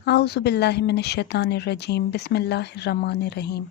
अऊज़ु बिल्लाहि मिनश्शैतानिर्रजीम बिस्मिल्लाहिर्रहमानिर्रहीम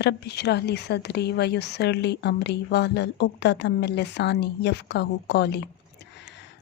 रब्बि इश्रह ली सदरी व यस्सिर ली अमरी वहलुल उक़दतम मिन लिसानी यफ़क़हू क़ौली।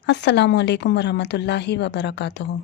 अस्सलामु अलैकुम वरहमतुल्लाहि वबरकातुहू।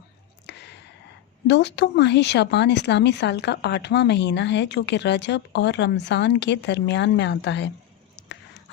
दोस्तों, माह शाबान इस्लामी साल का 8वां महीना है जो कि रजब और रमज़ान के दरमियान में आता है।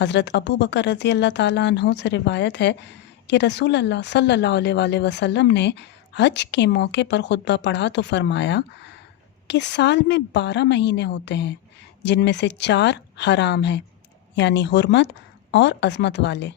हज़रत अबू बकर रज़ी अल्लाह ताला अन्हु से रिवायत है कि रसूल अल्लाह सल्लल्लाहु अलैहि वसल्लम ने हज के मौके पर खुतबा पढ़ा तो फरमाया कि साल में 12 महीने होते हैं जिनमें से 4 हराम हैं, यानी हुर्मत और अज़मत वाले।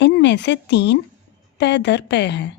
इनमें से 3 पै दर पै हैं,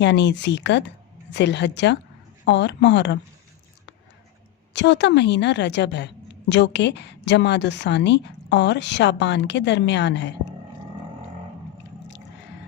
यानी ज़ीक़द, ज़िलहज्जा और मुहर्रम। चौथा महीना रजब है जो कि जमादुस्सानी और शाबान के दरमियान है।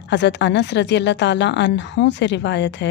हज़रत अनस रज़ी अल्लाह ताला अन्हु से रिवायत है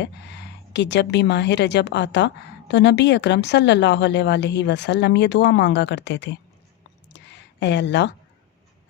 कि जब भी माह रजब आता तो नबी अकरम सल्लल्लाहु अलैहि वसल्लम ये दुआ मांगा करते थे, ऐ अल्लाह,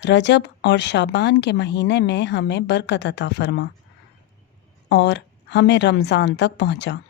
रजब और शाबान के महीने में हमें बरकत अता फरमा और हमें रमज़ान तक पहुँचा।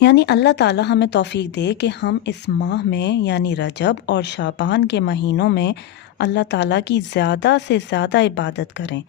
यानी अल्लाह ताला हमें तौफीक दे कि हम इस माह में यानी रजब और शाबान के महीनों में अल्लाह ताला की ज़्यादा से ज़्यादा इबादत करें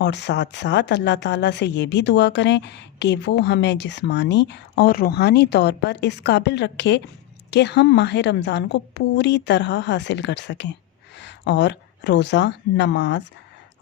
और साथ साथ अल्लाह ताला से ये भी दुआ करें कि वो हमें जिस्मानी और रूहानी तौर पर इस काबिल रखे कि हम माह रमज़ान को पूरी तरह हासिल कर सकें और रोज़ा, नमाज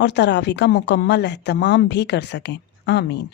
और तरावी का मुकम्मल एहतमाम भी कर सकें। आमीन।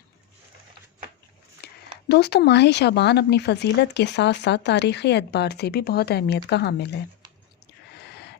दोस्तों, माह शाबान अपनी फ़जीलत के साथ साथ तारीख़ी एतबार से भी बहुत अहमियत का हामिल है।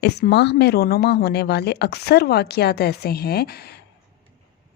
इस माह में रोनुमा होने वाले अक्सर वाक़यात ऐसे हैं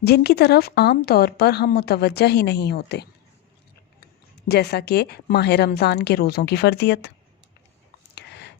जिनकी तरफ आम तौर पर हम मुतवज्जा ही नहीं होते, जैसा कि माह रमज़ान के रोज़ों की फ़र्ज़ियत।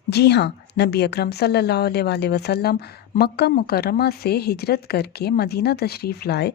जी हाँ, नबी अकरम सल्लल्लाहु अलैहि वसल्लम मक्का मुकर्रमा से हिजरत करके मदीना तशरीफ़ लाए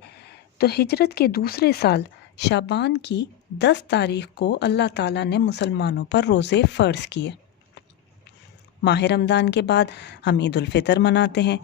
तो हिजरत के दूसरे साल शाबान की 10 तारीख़ को अल्लाह ताला ने मुसलमानों पर रोज़े फ़र्ज़ किए। माह रमज़ान के बाद हम ईद उल फ़ितर मनाते हैं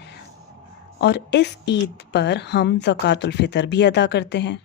और इस ईद पर हम ज़कातुल फ़ितर भी अदा करते हैं,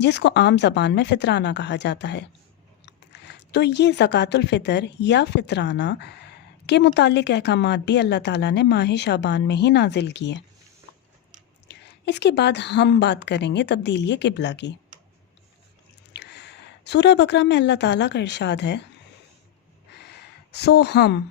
जिसको आम ज़बान में फ़ितराना कहा जाता है। तो ये ज़कातुल फ़ितर या फ़ितराना के मुतालिक अहकामात भी अल्लाह ताला ने माह शाबान में ही नाजिल किए। इसके बाद हम बात करेंगे तब्दीली क़िबला की। सूरह बकरा में अल्लाह ताला का इरशाद है, सो हम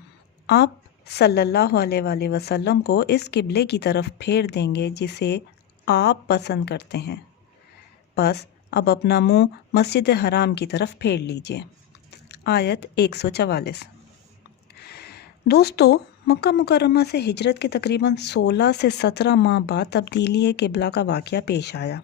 आप सल्लल्लाहु अलैहि वसल्लम को इस क़िबले की तरफ फेर देंगे जिसे आप पसंद करते हैं, बस अब अपना मुंह मस्जिद हराम की तरफ फेर लीजिए। आयत 144। दोस्तों, मक्का मुकर्रमा से हिजरत के तकरीबन 16 से 17 माह बाद तब्दीली क़िबला का वाक़या पेश आया।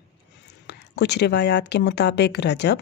कुछ रिवायात के मुताबिक रजब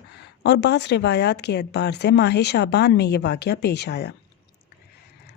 और बाज़ रिवायात के एतबार से माह शाबान में ये वाक़या पेश आया।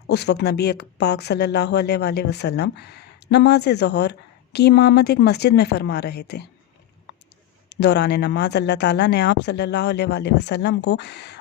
उस वक्त नबी पाक सल्लल्लाहु अलैहि वसल्लम नमाज ज़ोहर की इमामत एक मस्जिद में फरमा रहे थे। दौरान नमाज अल्लाह ताला ने आप सल्लल्लाहु अलैहि वसल्लम को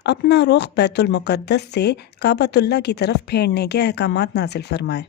अपना रुख बैतुल मुक़द्दस से काबतुल्लाह की तरफ फेरने के अहकामात नाज़िल फरमाए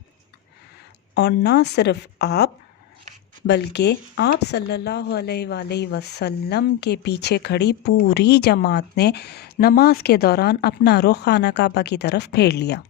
और न सिर्फ आप बल्कि आप सल्लल्लाहु अलैहि वसल्लम के पीछे खड़ी पूरी जमात ने नमाज के दौरान अपना रुख खाना काबा की तरफ फेर लिया।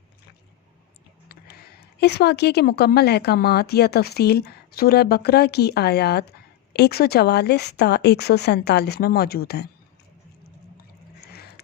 इस वाक़ये के मुकम्मल अहकामात या तफसील सूरह बकरा की आयत 144 ता 147 में मौजूद हैं।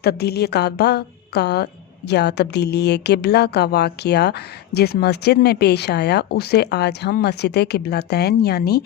तब्दीली काबा का या तब्दीली क़िबला का वाक़या जिस मस्जिद में पेश आया उसे आज हम मस्जिद क़िबलतैन यानी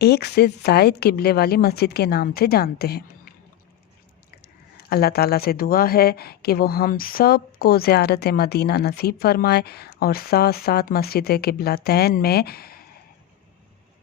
एक से ज़ायद क़िबले वाली मस्जिद के नाम से जानते हैं। अल्लाह ताला से दुआ है कि वो हम सब को ज़ियारत मदीना नसीब फरमाए और साथ साथ मस्जिद क़िबलतैन में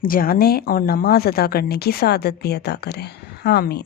जाने और नमाज अदा करने की सआदत भी अता करें। आमीन।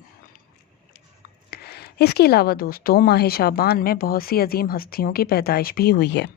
इसके अलावा दोस्तों, माह शाबान में बहुत सी अजीम हस्तियों की पैदाइश भी हुई है।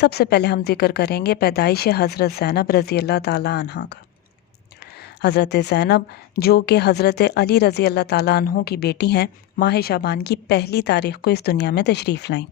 सबसे पहले हम जिक्र करेंगे पैदाइश हज़रत ज़ैनब रज़ी अल्लाह ताला अन्हा का। हज़रत ज़ैनब जो कि हज़रत अली रज़ी अल्लाह ताला अन्हु की बेटी हैं, माह शाबान की 1 तारीख़ को इस दुनिया में तशरीफ़ लाईं।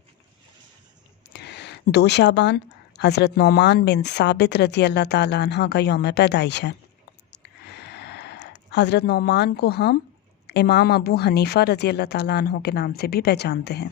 2 शाबान हज़रत नौमान बिन साबित रज़ी अल्लाह ताला अन्हा का यौम पैदाइश है। हज़रत नौमान को हम امام ابو حنیفہ رضی اللہ تعالیٰ عنہ کے نام سے بھی پہچانتے ہیں۔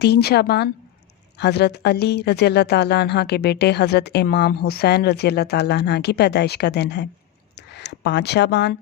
3 شعبان حضرت علی رضی اللہ تعالیٰ عنہ کے بیٹے حضرت امام حسین رضی اللہ تعالیٰ عنہ کی پیدائش کا دن ہے۔ 5 شعبان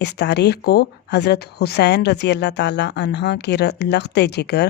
اس تاریخ کو حضرت حسین رضی اللہ تعالیٰ عنہ کے لخت جگر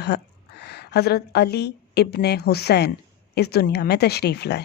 حضرت علی ابن حسین اس دنیا میں تشریف لائے۔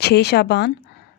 6 شعبان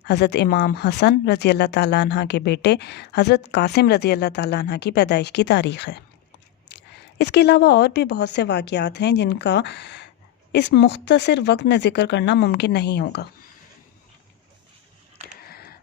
حضرت امام حسن رضی اللہ تعالیٰ عنہ کے بیٹے حضرت قاسم رضی اللہ تعالیٰ عنہ کی پیدائش کی تاریخ ہے۔ اس کے علاوہ اور بھی بہت سے واقعات ہیں جن کا اس مختصر وقت میں ذکر کرنا ممکن نہیں ہوگا۔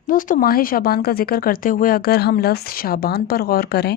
دوستو، ماہ شعبان کا ذکر کرتے ہوئے اگر ہم لفظ شعبان پر غور کریں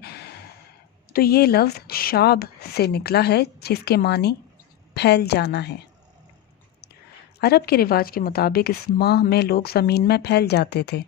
تو یہ لفظ شعب سے نکلا ہے، جس کے معنی پھیل جانا ہے۔ عرب کے رواج کے مطابق اس ماہ میں لوگ زمین میں پھیل جاتے تھے،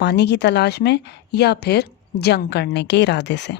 پانی کی تلاش میں یا پھر جنگ کرنے کے ارادے سے،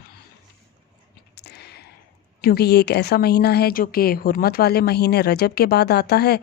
کیونکہ یہ ایک ایسا مہینہ ہے جو کہ حرمت والے مہینے رجب کے بعد آتا ہے،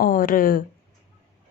اور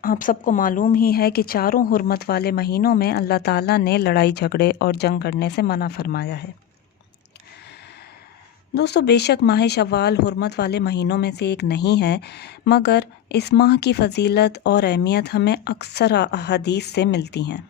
آپ سب کو معلوم ہی ہے کہ چاروں حرمت والے مہینوں میں اللہ تعالیٰ نے لڑائی جھگڑے اور جنگ کرنے سے منع فرمایا ہے۔ دوستو، بے شک ماہ شوال حرمت والے مہینوں میں سے ایک نہیں ہے، مگر اس ماہ کی فضیلت اور اہمیت ہمیں اکثر احادیث سے ملتی ہیں۔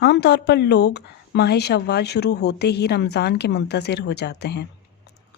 عام طور پر لوگ ماہ شوال شروع ہوتے ہی رمضان کے منتظر ہو جاتے ہیں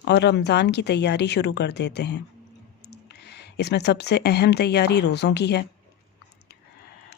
اور رمضان کی تیاری شروع کر دیتے ہیں۔ اس میں سب سے اہم تیاری روزوں کی ہے۔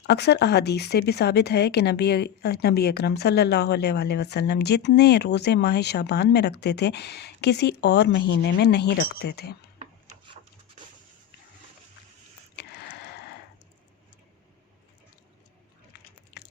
اکثر احادیث سے بھی ثابت ہے کہ نبی اکرم صلی اللہ علیہ وآلہ وسلم جتنے روزے ماہ شعبان میں رکھتے تھے کسی اور مہینے میں نہیں رکھتے تھے۔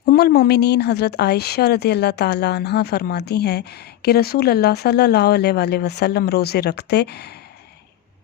ام المومنین حضرت عائشہ رضی اللہ تعالیٰ عنہ فرماتی ہیں کہ رسول اللہ صلی اللہ علیہ وآلہ وسلم روزے رکھتے،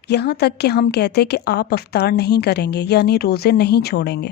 یہاں تک کہ ہم کہتے کہ آپ افطار نہیں کریں گے، یعنی روزے نہیں چھوڑیں گے،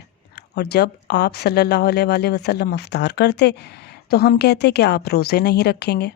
اور جب آپ صلی اللہ علیہ وآلہ وسلم افطار کرتے تو ہم کہتے کہ آپ روزے نہیں رکھیں گے۔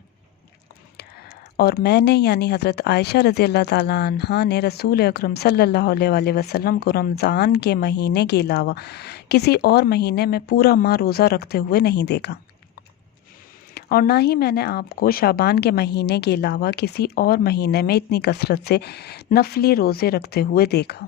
اور میں نے یعنی حضرت عائشہ رضی اللہ تعالیٰ عنہ نے رسول اکرم صلی اللہ علیہ وآلہ وسلم کو رمضان کے مہینے کے علاوہ کسی اور مہینے میں پورا ماہ روزہ رکھتے ہوئے نہیں دیکھا، اور نہ ہی میں نے آپ کو شعبان کے مہینے کے علاوہ کسی اور مہینے میں اتنی کثرت سے نفلی روزے رکھتے ہوئے دیکھا۔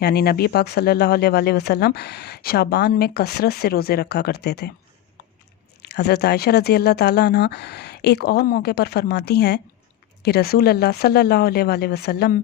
یعنی نبی پاک صلی اللہ علیہ وآلہ وسلم شعبان میں کثرت سے روزے رکھا کرتے تھے۔ حضرت عائشہ رضی اللہ تعالیٰ عنہ ایک اور موقع پر فرماتی ہیں کہ رسول اللہ صلی اللہ علیہ وآلہ وسلم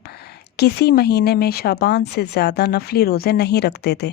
کسی مہینے میں شعبان سے زیادہ نفلی روزے نہیں رکھتے تھے،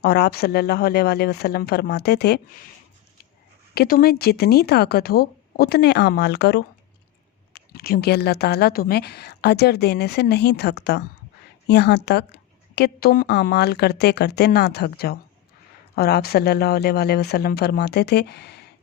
اور آپ صلی اللہ علیہ وآلہ وسلم فرماتے تھے کہ تمہیں جتنی طاقت ہو اتنے اعمال کرو، کیونکہ اللہ تعالیٰ تمہیں اجر دینے سے نہیں تھکتا، یہاں تک کہ تم اعمال کرتے کرتے نہ تھک جاؤ۔ اور آپ صلی اللہ علیہ وآلہ وسلم فرماتے تھے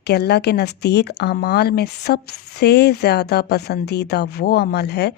کہ اللہ کے نزدیک اعمال میں سب سے زیادہ پسندیدہ وہ عمل ہے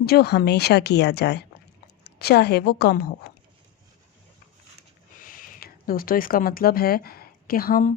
جو ہمیشہ کیا جائے، چاہے وہ کم ہو۔ دوستو، اس کا مطلب ہے کہ ہم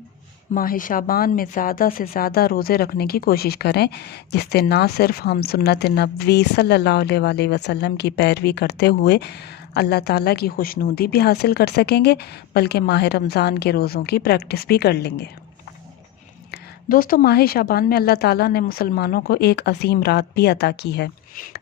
ماہ شعبان میں زیادہ سے زیادہ روزے رکھنے کی کوشش کریں، جس سے نہ صرف ہم سنت نبوی صلی اللہ علیہ وآلہ وسلم کی پیروی کرتے ہوئے اللہ تعالیٰ کی خوشنودی بھی حاصل کر سکیں گے، بلکہ ماہ رمضان کے روزوں کی پریکٹس بھی کر لیں گے۔ دوستو، ماہ شعبان میں اللہ تعالیٰ نے مسلمانوں کو ایک عظیم رات بھی عطا کی ہے،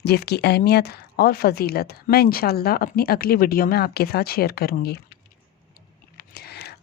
جس کی اہمیت اور فضیلت میں انشاءاللہ اپنی اگلی ویڈیو میں آپ کے ساتھ شیئر کروں گی۔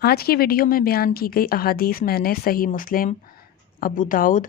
آج کی ویڈیو میں بیان کی گئی احادیث میں نے صحیح مسلم، ابو داؤد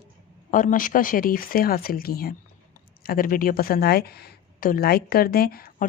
اور مشکہ شریف سے حاصل کی ہیں۔ اگر ویڈیو پسند آئے تو لائک کر دیں اور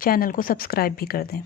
چینل کو سبسکرائب بھی کر دیں۔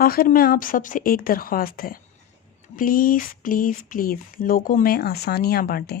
آخر میں آپ سب سے ایک درخواست ہے، پلیز پلیز پلیز لوگوں میں آسانیاں بانٹیں۔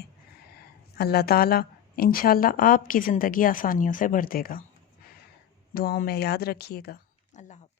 اللہ تعالیٰ انشاءاللہ آپ کی زندگی آسانیوں سے بھر دے گا۔ دعاؤں میں یاد رکھیے گا۔ اللہ حافظ۔